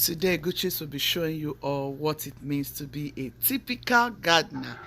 Today, Guchies will be showing you all what it means to be a typical gardener.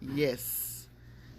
Yes.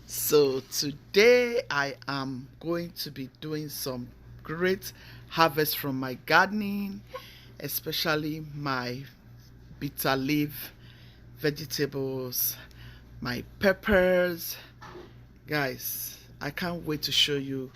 So today I am going to be doing some great harvest from my gardening, especially my bitter leaf vegetables, my peppers. Guys, I can't wait to show you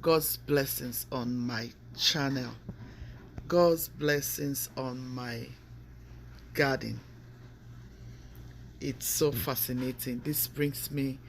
God's blessings on my channel. God's blessings on my garden. It's so fascinating. This brings me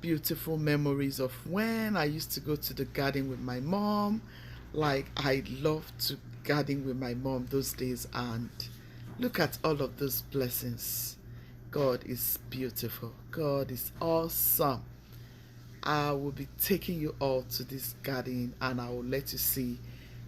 beautiful memories of when I used to go to the garden with my mom. Like, I loved to garden with my mom those days, and look at all of those blessings. God is beautiful. God is awesome. I will be taking you all to this garden, and I will let you see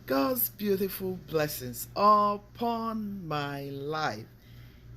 God's beautiful blessings upon my life.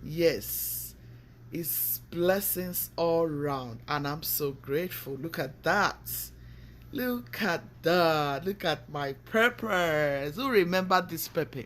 Yes, it's blessings all round, and I'm so grateful. Look at that. Look at that. Look at my peppers. Who remember this pepper?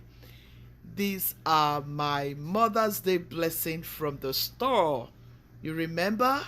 These are my Mother's Day blessing from the store. You remember?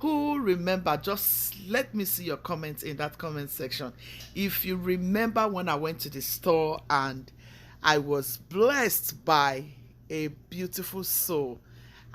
Who remember? Just let me see your comments in that comment section. If you remember when I went to the store and I was blessed by a beautiful soul,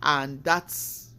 and that's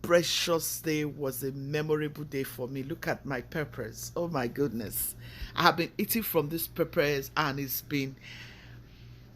precious day was a memorable day for me. Look at my peppers. Oh my goodness. I have been eating from these peppers, and it's been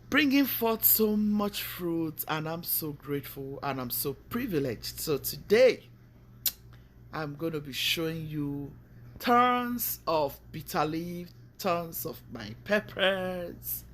bringing forth so much fruit, and I'm so grateful and I'm so privileged. So today I'm going to be showing you tons of bitter leaf, tons of my peppers.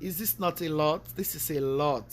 Is this not a lot? This is a lot.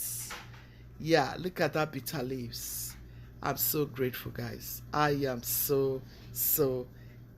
Yeah, look at that bitter leaves. I'm so grateful, guys. I am so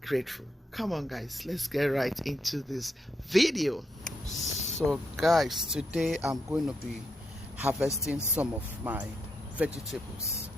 grateful. Come on, guys, let's get right into this video. So guys, today I'm going to be harvesting some of my vegetables,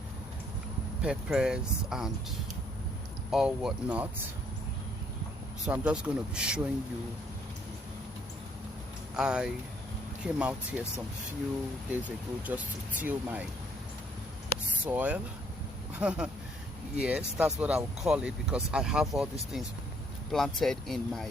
peppers and all whatnot. So I'm just going to be showing you. I came out here some few days ago just to till my soil. Yes, that's what I would call it, because I have all these things planted in my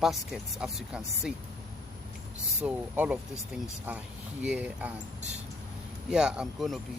baskets, as you can see. So all of these things are here, and yeah, I'm going to be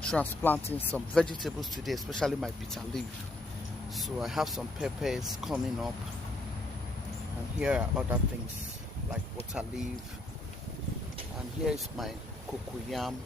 transplanting some vegetables today, especially my bitter leaf. So I have some peppers coming up, and here are other things like water leaf, and here is my cocoyam.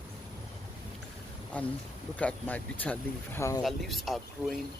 And look at my bitter leaf, how the leaves are growing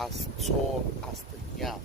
as tall as the yam.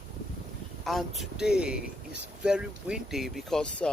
And today is very windy because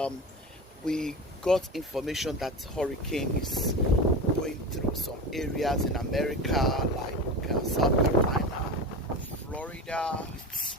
we got information that hurricane is going through some areas in America, like South Carolina, Florida. It's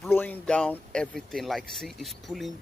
blowing down everything. Like, see, it's pulling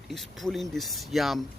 this yam,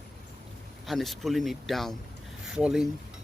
and it's pulling it down.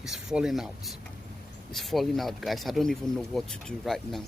It's falling out. It's falling out, guys. I don't even know what to do right now.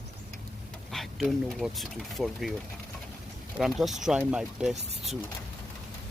I don't know what to do, for real. But I'm just trying my best to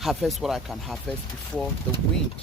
harvest what I can harvest before the wind,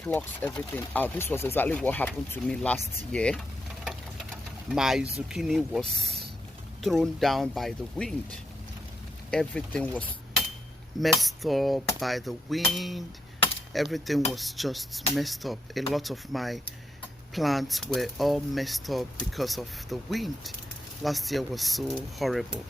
plucks everything out. This was exactly what happened to me last year. My zucchini was thrown down by the wind. Everything was messed up by the wind. Everything was just messed up. A lot of my plants were all messed up because of the wind. Last year was so horrible.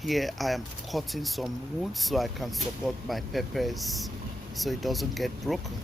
Here I am cutting some wood so I can support my peppers so it doesn't get broken.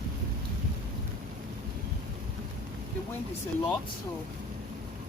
The wind is a lot, so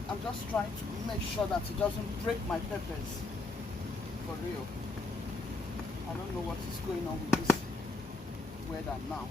I'm just trying to make sure that it doesn't break my peppers. For real. I don't know what is going on with this weather now.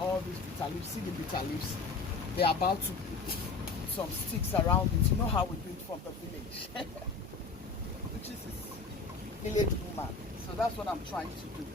All these bitter leaves, see the bitter leaves? They're about to put some sticks around it. You know how we do it from the village. Which is village woman. So that's what I'm trying to do.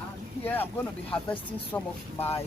And here I'm going to be harvesting some of my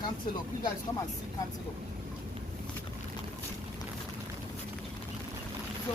cantaloupe. You guys come and see cantaloupe. So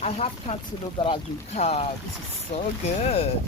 I have cantaloupe that has been carved. This is so good.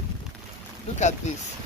Look at this.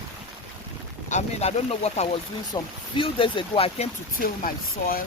I mean, I don't know what I was doing. Some few days ago, I came to till my soil,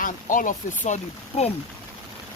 and all of a sudden, boom,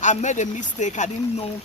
I made a mistake. I didn't know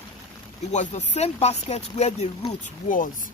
it was the same basket where the root was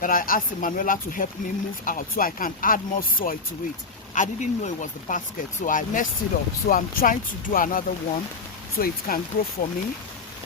that I asked Emanuela to help me move out so I can add more soil to it. I didn't know it was the basket, so I messed it up. So I'm trying to do another one so it can grow for me.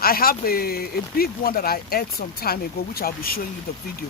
I have a big one that I ate some time ago, which I'll be showing you the video.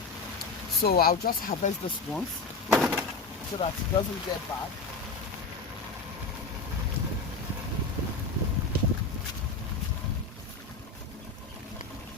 So I'll just harvest this once so that it doesn't get bad.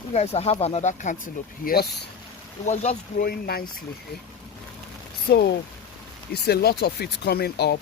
You guys, I have another cantaloupe here. It was just growing nicely. So it's a lot of it coming up.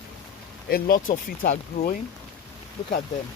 A lot of it are growing. Look at them.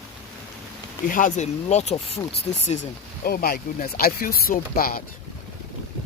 It has a lot of fruits this season. Oh my goodness, I feel so bad.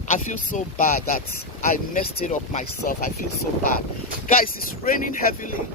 I feel so bad that I messed it up myself. I feel so bad. Guys, it's raining heavily.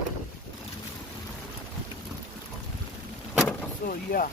So yeah.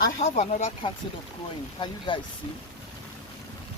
I have another cantaloupe growing. Can you guys see?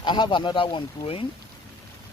I have another one growing.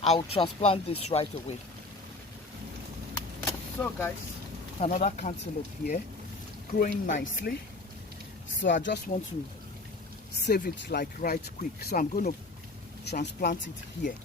I'll transplant this right away. So guys, another cantaloupe here, growing nicely. So I just want to save it like right quick. So I'm going to transplant it here.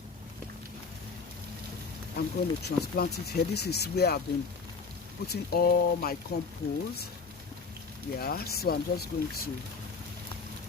I'm going to transplant it here. This is where I've been putting all my compost. Yeah, so I'm just going to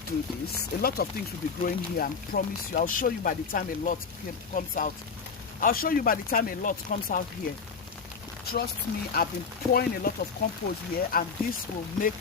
do this. A lot of things will be growing here, I promise you. I'll show you by the time a lot comes out. I'll show you by the time a lot comes out here. Trust me, I've been pouring a lot of compost here, and this will make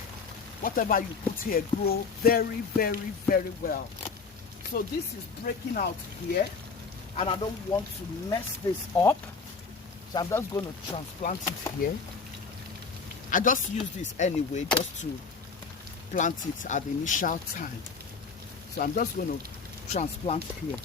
whatever you put here grow very, very, very well. So this is breaking out here, and I don't want to mess this up. So I'm just going to transplant it here. I just use this anyway, just to plant it at the initial time. So I'm just going to transplant here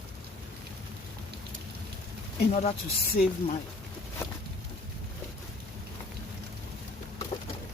in order to save my...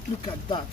Look at that.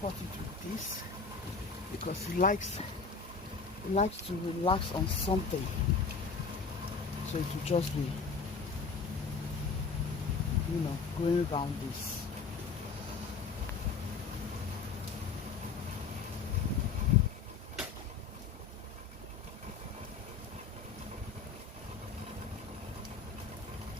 Pot it with this because he likes to relax on something, so it will just be, you know, going around this.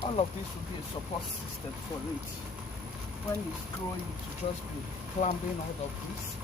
All of this will be a support system for it. When it's growing, to just be clambering out of this.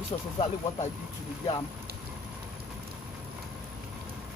This was exactly what I did to the yam.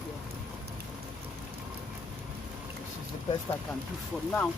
Yeah. This is the best I can do for now.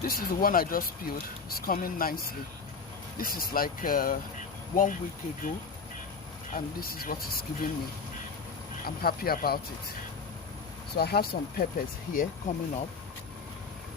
This is the one I just peeled. It's coming nicely. This is like 1 week ago, and this is what it's giving me. I'm happy about it. So I have some peppers here coming up.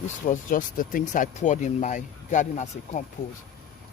This was just the things I poured in my garden as a compost,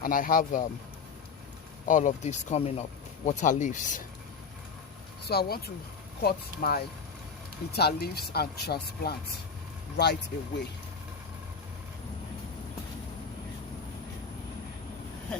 and I have all of this coming up, water leaves. So I want to cut my bitter leaves and transplant right away. You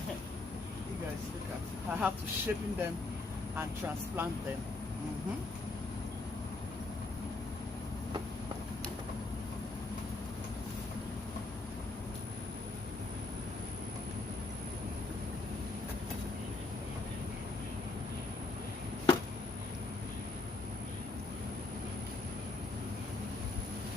guys look at, I have to shape them and transplant them.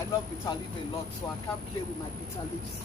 I love bitter leaf a lot, so I can't play with my bitter leaves.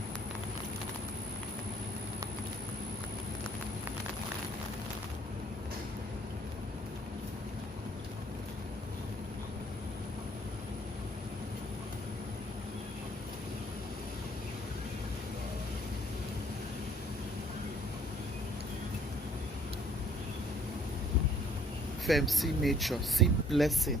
See nature, see blessing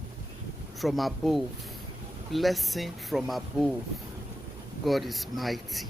from above. Blessing from above. God is mighty.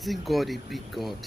Isn't God a big God?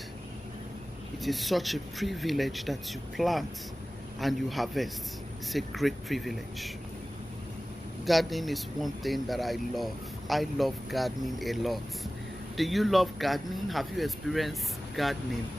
It is such a privilege that you plant and you harvest. It's a great privilege. Gardening is one thing that I love. I love gardening a lot. Do you love gardening? Have you experienced gardening?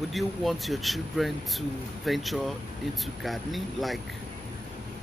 Would you want your children to venture into gardening? Like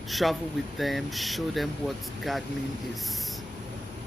travel with them, show them what gardening is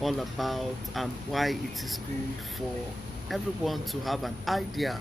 all about and why it is good for everyone to have an idea.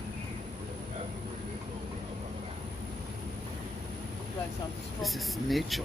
This is nature.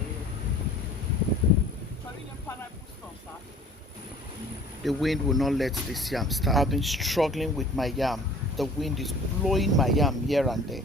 The wind will not let this yam stand. I've been struggling with my yam. The wind is blowing my yam here and there,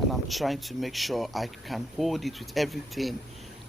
and I'm trying to make sure I can hold it with everything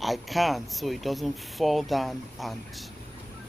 I can so it doesn't fall down and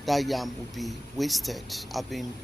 that yam will be wasted. I've been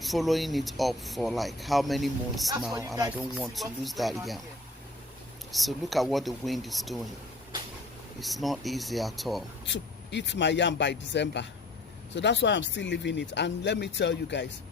following it up for like how many months now, and I don't want to lose that yam. So look at what the wind is doing. It's not easy at all to eat my yam by December. So that's why I'm still leaving it. And let me tell you guys,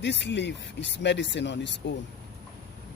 this leaf is medicine on its own.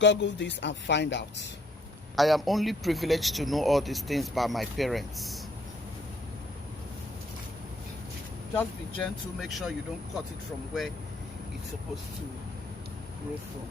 Google this and find out. I am only privileged to know all these things by my parents. Just be gentle, make sure you don't cut it from where it's supposed to grow from.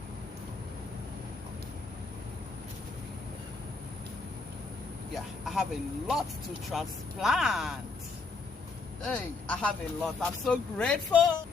Yeah, I have a lot to transplant. Hey, I have a lot. I'm so grateful.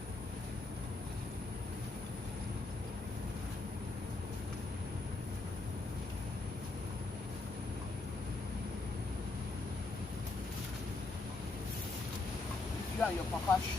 You and your papa's shoe.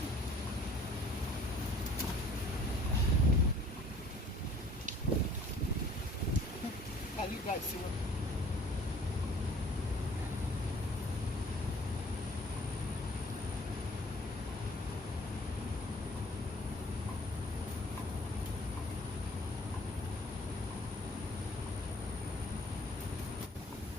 Can you guys see what?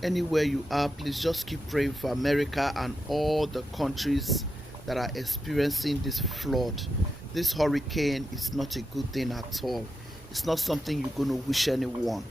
Anywhere you are, please just keep praying for America and all the countries that are experiencing this flood. This hurricane is not a good thing at all. It's not something you're going to wish anyone.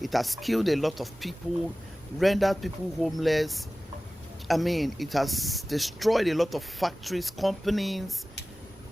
It has killed a lot of people, rendered people homeless. I mean, it has destroyed a lot of factories, companies,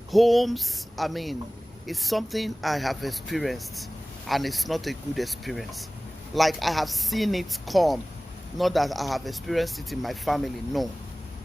homes. I mean, it's something I have experienced, and it's not a good experience. Like, I have seen it come. Not that I have experienced it in my family, no.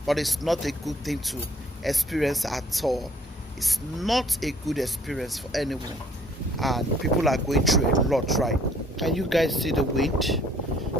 But it's not a good thing to experience at all. It's not a good experience for anyone. And people are going through a lot, right? Can you guys see the wind?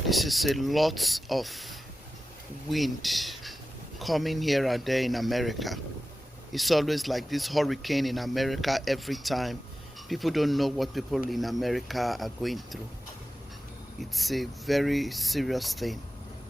This is a lot of wind coming here and there in America. It's always like this hurricane in America every time. People don't know what people in America are going through. It's a very serious thing.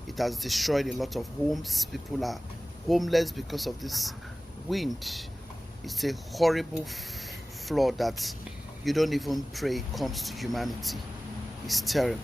It has destroyed a lot of homes. People are homeless because of this wind. It's a horrible flood that you don't even pray it comes to humanity. It's terrible.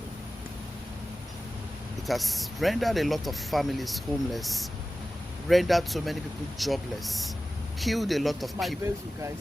It has rendered a lot of families homeless, rendered so many people jobless, killed a lot of people. Basil, guys.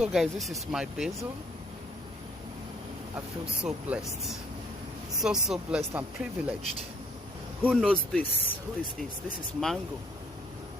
So guys, this is my basil. I feel so blessed. So blessed and privileged. Who knows this? Who is this? This is mango.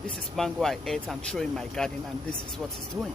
This is mango I ate and threw in my garden, and this is what it's doing.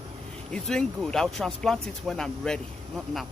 It's doing good. I'll transplant it when I'm ready, not now.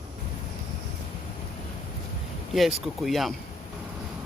Here is cocoyam.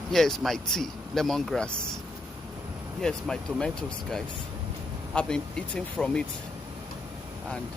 Here is my tea, lemongrass. Here is my tomatoes, guys. I've been eating from it, and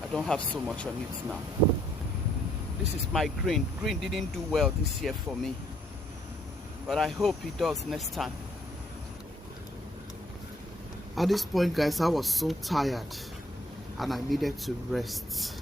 I don't have so much on it now. This is my green. Green didn't do well this year for me, but I hope it does next time. At this point, guys, I was so tired and I needed to rest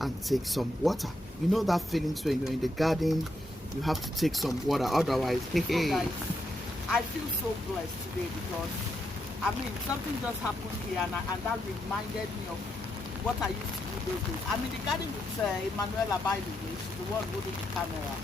and take some water. You know that feeling when you're in the garden, you have to take some water, otherwise, hey. So guys, I feel so blessed today because, I mean, something just happened here and that reminded me of what I used to do those days. I'm in the garden with Emanuela, by the way. She's the one holding the camera.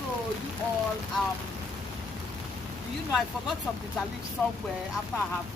So you all, you know, I forgot some bitter leaves somewhere after I have,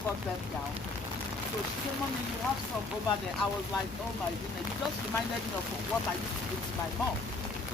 cut them down. So she said, Mommy, you have some over there. I was like, oh my goodness. It just reminded me of what I used to do to my mom.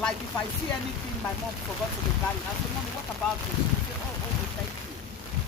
Like if I see anything my mom forgot to the garden, I said, Mommy, what about this? She would say, oh, thank you.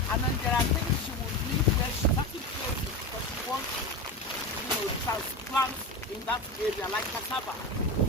And then there are things she would leave where she doesn't close it because she wants to, transplant in that area, like cassava.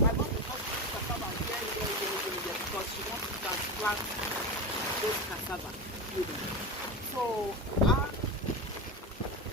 My mom will just put cassava here, because she wants to transplant those cassava. So,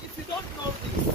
if you don't know this,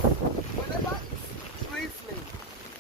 whenever it's drizzling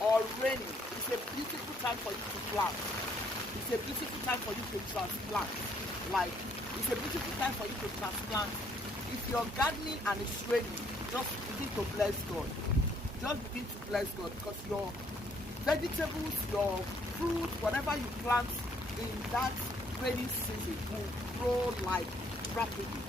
or raining, it's a beautiful time for you to plant. It's a beautiful time for you to transplant. Like, it's a beautiful time for you to transplant. If you're gardening and it's raining, just begin to bless God. Just begin to bless God, because your vegetables, your fruit, whatever you plant in that rainy season will grow like rapidly.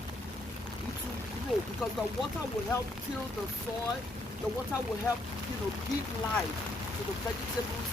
It will grow because the water will help till the soil. The water will help, give life to the vegetables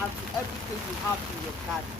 and to everything you have in your garden.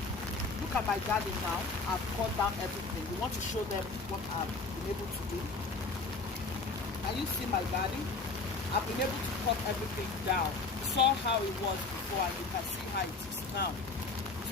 Look at my garden now. I've cut down everything. You want to show them what I've been able to do. Can you see my garden? I've been able to cut everything down. You saw how it was before and you can see how it is now.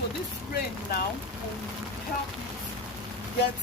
So this rain now will help it get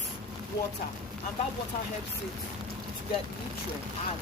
water, and that water helps it to get nutrients, and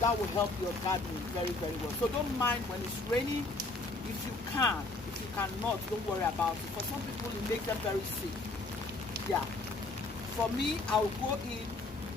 that will help your gardening very, very well. So don't mind when it's raining. If you can, if you cannot, don't worry about it. For some people, it makes them very sick. Yeah. For me, I'll go in,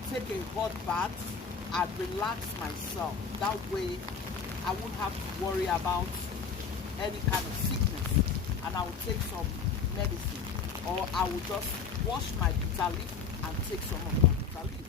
take a hot bath, and relax myself. That way, I won't have to worry about any kind of sickness. And I will take some medicine, or I will just wash my bitter leaf and take some of my bitter leaf.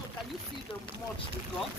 So can you see the much we got?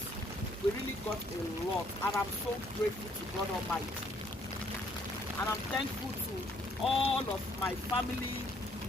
We really got a lot, and I'm so grateful to God Almighty. And I'm thankful to all of my family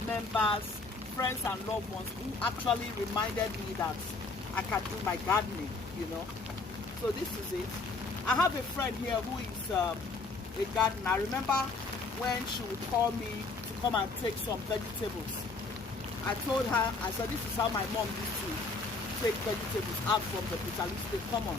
members, friends and loved ones who actually reminded me that I can do my gardening, So this is it. I have a friend here who is a gardener. I remember when she would call me to come and take some vegetables. I told her, I said, this is how my mom used to take vegetables out from the bitter leaf. They come on.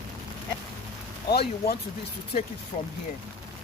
All you want to do is to take it from here.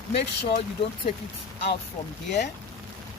Make sure you don't take it out from here,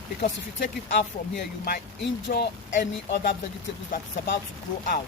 because if you take it out from here, you might injure any other vegetables that is about to grow out.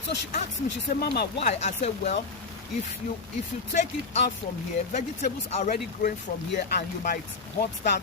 So she asked me, she said, Mama, why? I said, well, if you take it out from here, vegetables are already growing from here and you might hurt that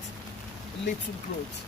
little growth.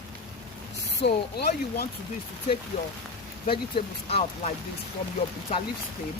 So all you want to do is to take your vegetables out like this from your bitter leaf stem.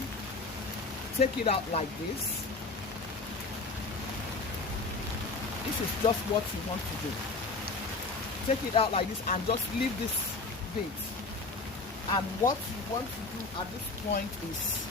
Take it out like this. This is just what you want to do. Take it out like this and just leave this bit. And what you want to do at this point is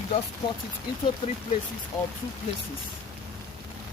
you just cut it into 3 places or 2 places,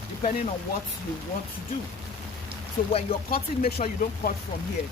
depending on what you want to do. So when you're cutting, make sure you don't cut from here.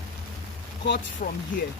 Cut from here,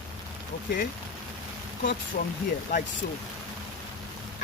okay? Cut from here, like so.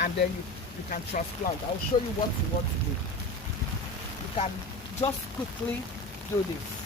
And then you can transplant. I'll show you what you want to do. You can just quickly do this.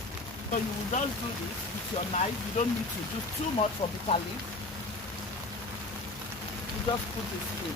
So you will just do this with your knife. You don't need to do too much for bitter leaf. You just put this in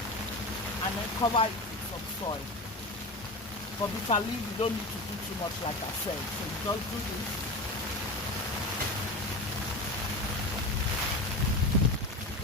and then cover it with some soil. For bitter leaf, you don't need to do too much like I said. So you just do this.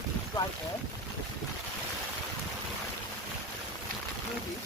This is right there. Do this.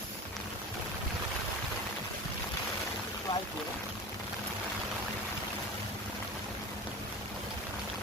Right there.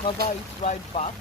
Cover it right back.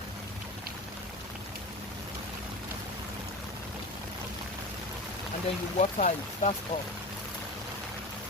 And then you water it. That's all.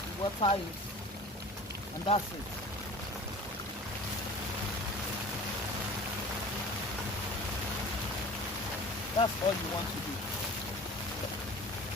You water it. And that's it. That's all you want to do.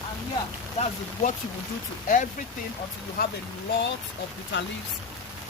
And yeah, that's what you will do to everything until you have a lot of bitter leaves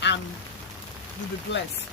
and you'll be blessed.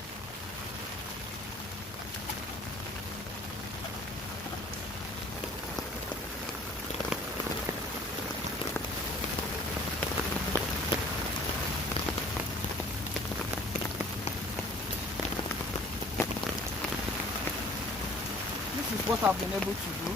This is what I've been able to do.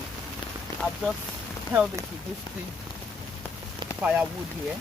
I've just held it with this big firewood here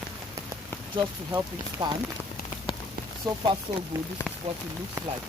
just to help it stand. So far so good. This is what it looks like.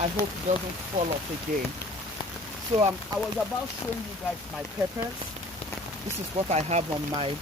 I hope it doesn't fall off again. So I was about showing you guys my peppers. This is what I have on my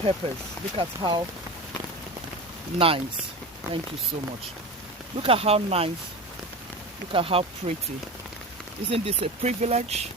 peppers. Look at how nice. Thank you so much. Look at how nice. Look at how pretty. Isn't this a privilege?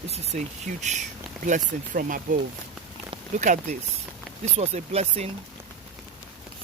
This is a huge blessing from above. Look at this. This was a blessing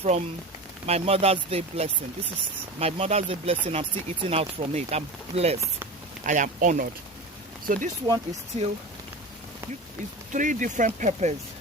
from my Mother's Day blessing. This is my Mother's Day blessing. I'm still eating out from it. I'm blessed. I am honored. So this one is still, it's 3 different peppers.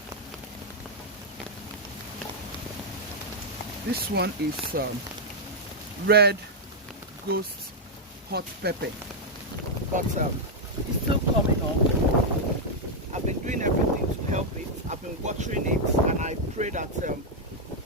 This one is red ghost hot pepper. But it's still coming up. I've been doing everything to help it. I've been watering it, and I pray that it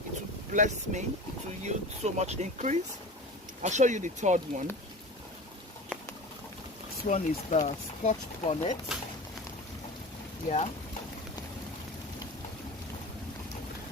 will bless me. It will yield so much increase. I'll show you the third one. This one is the Scotch bonnet. Yeah.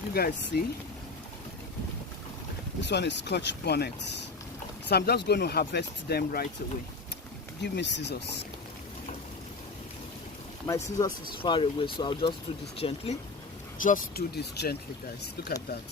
You guys see? This one is Scotch bonnet. So I'm just going to harvest them right away. Give me scissors. My scissors is far away, so I'll just do this gently. Just do this gently, guys. Look at that.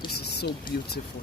This is so beautiful.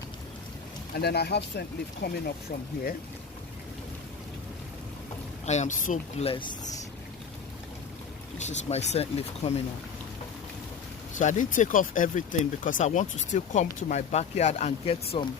And then I have scent leaf coming up from here. I am so blessed. This is my scent leaf coming up. So I didn't take off everything because I want to still come to my backyard and get some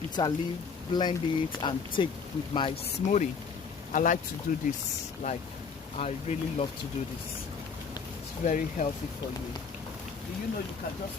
bitter leaf, blend it, and take with my smoothie. I like to do this. Like, I really love to do this. It's very healthy for you. Do you know you can just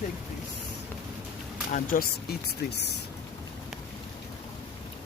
take this and just eat this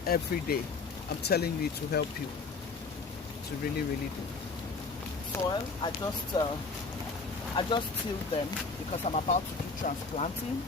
every day? I'm telling you, it will help you. To really, really do. Soil, I just till them because I'm about to do transplanting.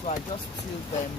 So I just till them.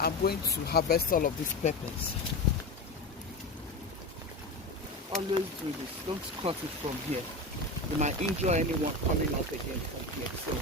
I'm going to harvest all of these peppers. Always do this. Don't cut it from here. You might injure anyone coming up again from here. So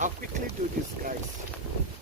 I'll quickly do this, guys.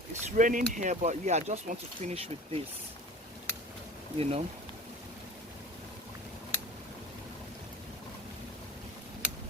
It's raining here, but yeah, I just want to finish with this. You know.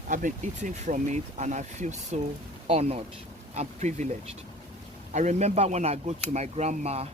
I've been eating from it and I feel so honored and privileged. I remember when I go to my grandma,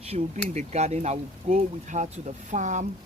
she would be in the garden. I would go with her to the farm.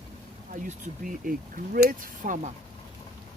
I used to be a great farmer.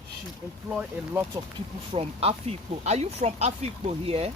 She employed a lot of people from Afikpo. Are you from Afikpo here?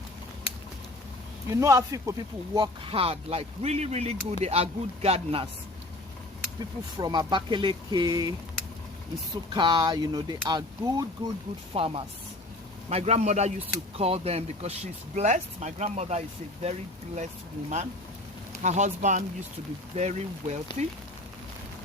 You know Afikpo people work hard, like really, really good. They are good gardeners. People from Abakaleke, Isuka, you know, they are good farmers. My grandmother used to call them because she's blessed. My grandmother is a very blessed woman. Her husband used to be very wealthy.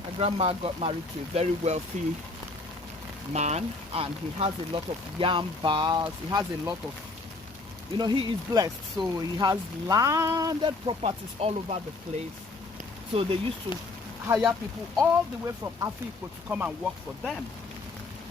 My grandma got married to a very wealthy man, and he has a lot of yam bars. He has a lot of, you know, he is blessed. So he has landed properties all over the place. So they used to hire people all the way from Africa to come and work for them.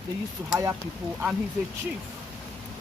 They used to hire people, and he's a chief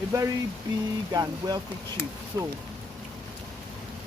a very big and wealthy chief. So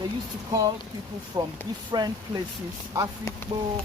they used to call people from different places, Africa,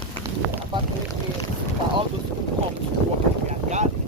all those people come to work in their garden,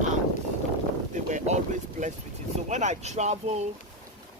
and they were always blessed with it. So when I travel,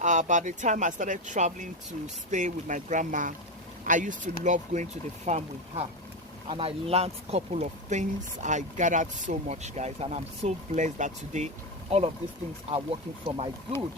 by the time I started traveling to stay with my grandma, I used to love going to the farm with her. And I learned a couple of things. I gathered so much, guys, and I'm so blessed that today all of these things are working for my good.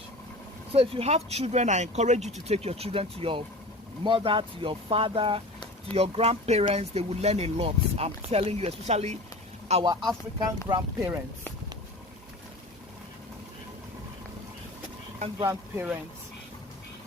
So if you have children, I encourage you to take your children to your mother, to your father, to your grandparents. They will learn a lot. I'm telling you, especially our African grandparents.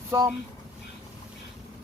Some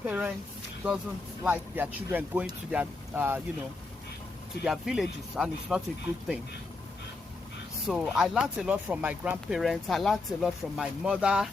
parents doesn't like their children going to their, to their villages, and it's not a good thing. So I learned a lot from my grandparents. I learned a lot from my mother,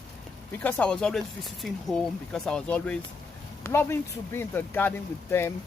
because I was always visiting home, because I was always loving to be in the garden with them.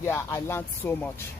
Yeah, I learned so much,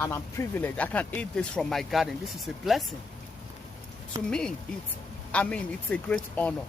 and I'm privileged. I can eat this from my garden. This is a blessing. To me, it's a great honor,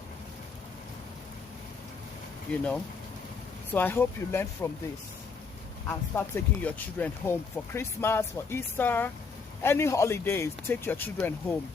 So I hope you learn from this and start taking your children home for Christmas, for Easter, any holidays. Take your children home.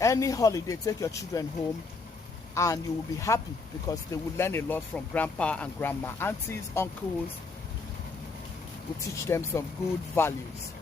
Any holiday, take your children home, and you will be happy because they will learn a lot from grandpa and grandma. Aunties, uncles will teach them some good values.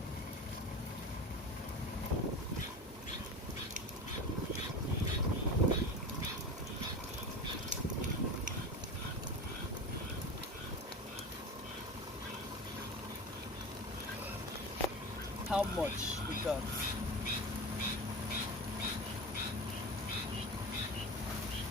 How much it does.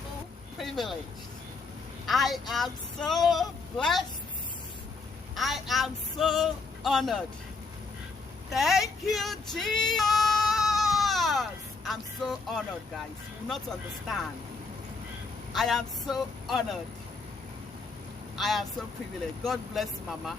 So privileged. I am so blessed. I am so honored. Thank you, Jesus. I'm so honored, guys. You will not understand. I am so honored. I am so privileged. God bless Mama.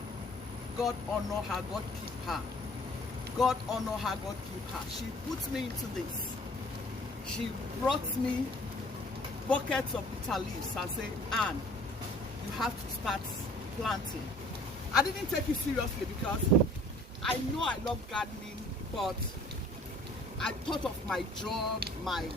God honor her. God keep her. God honor her, God keep her. She put me into this. She brought me buckets of bitter leaves and said, Anne, you have to start planting. I didn't take it seriously because I know I love gardening, but I thought of my job, I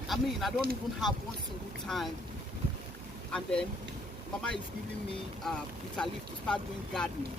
don't even have one single time. And then Mama is giving me bitter leaf to start doing gardening.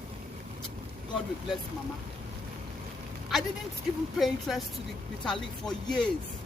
God will bless Mama. I didn't even pay interest to the bitter leaf for years.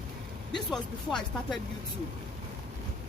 This was before I started YouTube.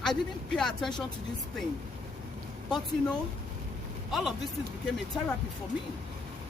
I didn't pay attention to this thing. But all of these things became a therapy for me.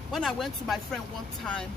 When I went to my friend one time,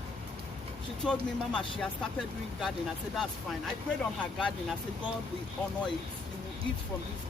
she told me, Mama, she has started doing gardening. I said, that's fine. I prayed on her garden. I said, God will honor it. You will eat from this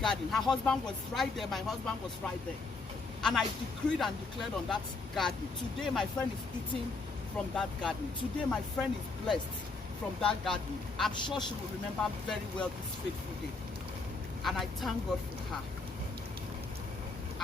garden. Her husband was right there. My husband was right there. And I decreed and declared on that garden. Today, my friend is eating from that garden. Today my friend is blessed from that garden. I'm sure she will remember very well this faithful day. And I thank God for her.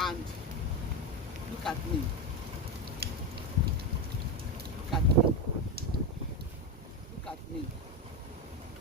And look at me. Look at me. Look at me.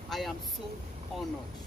I am so honored.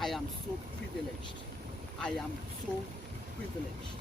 I am so privileged. I am so privileged.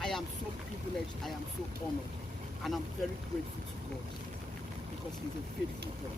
I am so privileged. I am so honored. And I'm very grateful to God because He's a faithful God.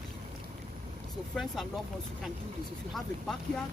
So friends and loved ones, you can do this. If you have a backyard,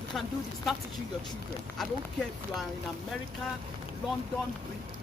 you can do this. Start teaching your children. I don't care if you are in America, London,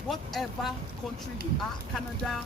whatever country you are, Canada,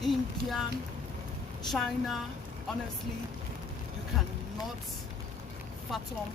India, China. Honestly, you cannot fathom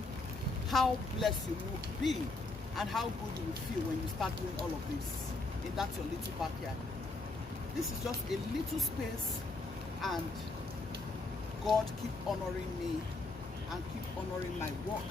how blessed you will be and how good you will feel when you start doing all of this. And that's your little backyard. This is just a little space, and God keep honoring me and keep honoring my work,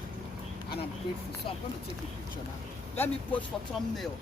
and I'm grateful. So I'm going to take a picture now. Let me post for thumbnail.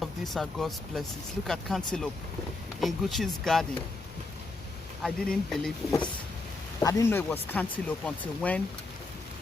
Of these are God's blessings. Look at cantaloupe in Guchies garden. I didn't believe this. I didn't know it was cantaloupe until when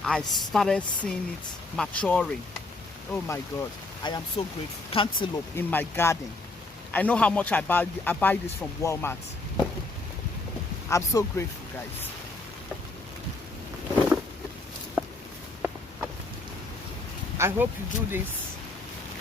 I started seeing it maturing. Oh my God, I am so grateful. Cantaloupe in my garden. I know how much I buy this from Walmart. I'm so grateful, guys. I hope you do this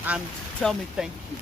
and tell me thank you.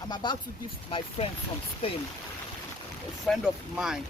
I'm about to give my friend from Spain, a friend of mine,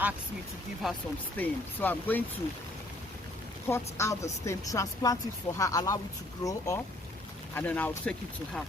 asked me to give her some stem. So I'm going to cut out the stem, transplant it for her, allow it to grow up, and then I'll take it to her.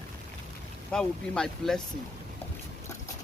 That will be my blessing.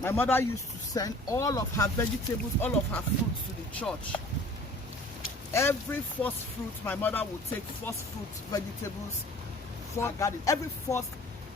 My mother used to send all of her vegetables, all of her fruits to the church. Every first fruit, my mother would take first fruit vegetables for her garden. Every first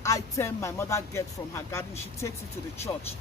item my mother gets from her garden, she takes it to the church,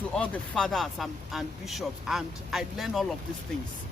to all the fathers and bishops, and I learned all of these things.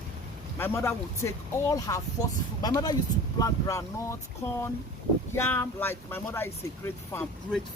My mother would take all her first fruit. My mother used to plant groundnuts, corn, yam. Like, my mother is a great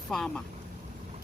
farmer.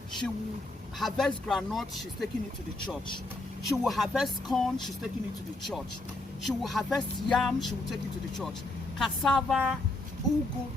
She will harvest groundnuts, she's taking it to the church. She will harvest corn, she's taking it to the church. She will harvest yam, she will take it to the church. Cassava, ugu,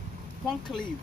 cornclave,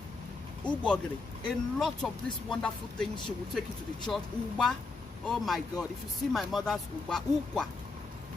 ubogri, a lot of these wonderful things she will take it to the church. Uba, oh my God, if you see my mother's uba, ukwa,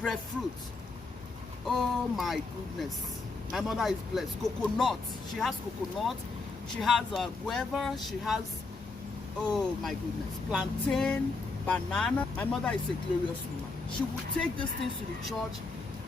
breadfruit, oh my goodness, my mother is blessed. Coconut, she has coconut, she has guava, she has, oh my goodness, plantain, banana. My mother is a glorious woman. She would take these things to the church,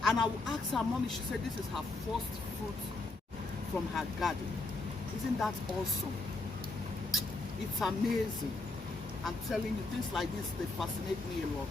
and I would ask her, mommy, she said this is her first fruit from her garden. Isn't that awesome? It's amazing. I'm telling you, things like this, they fascinate me a lot.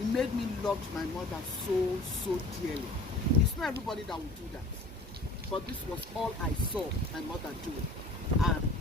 It made me love my mother so dearly. It's not everybody that will do that, but this was all I saw my mother do. And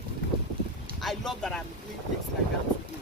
I love that I'm doing things like that today.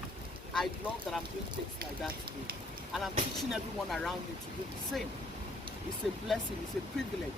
I love that I'm doing things like that today. And I'm teaching everyone around me to do the same. It's a blessing, it's a privilege.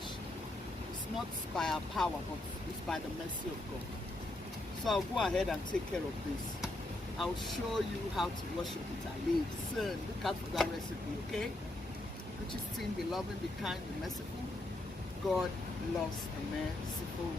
It's not by our power, but it's by the mercy of God. So I'll go ahead and take care of this. I'll show you how to worship it. I live soon. Look out for that recipe, okay? Guchies team, be loving, be kind, be merciful. God loves a merciful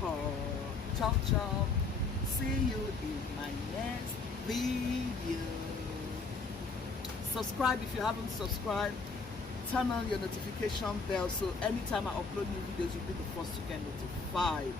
heart. Ciao, ciao. See you in my next video. Subscribe if you haven't subscribed. Turn on your notification bell so anytime I upload new videos, you'll be the first to get notified.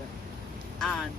And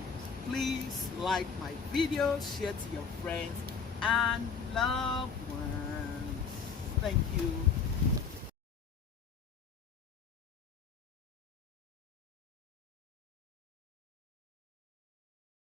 please like my videos, share to your friends and loved ones. Thank you.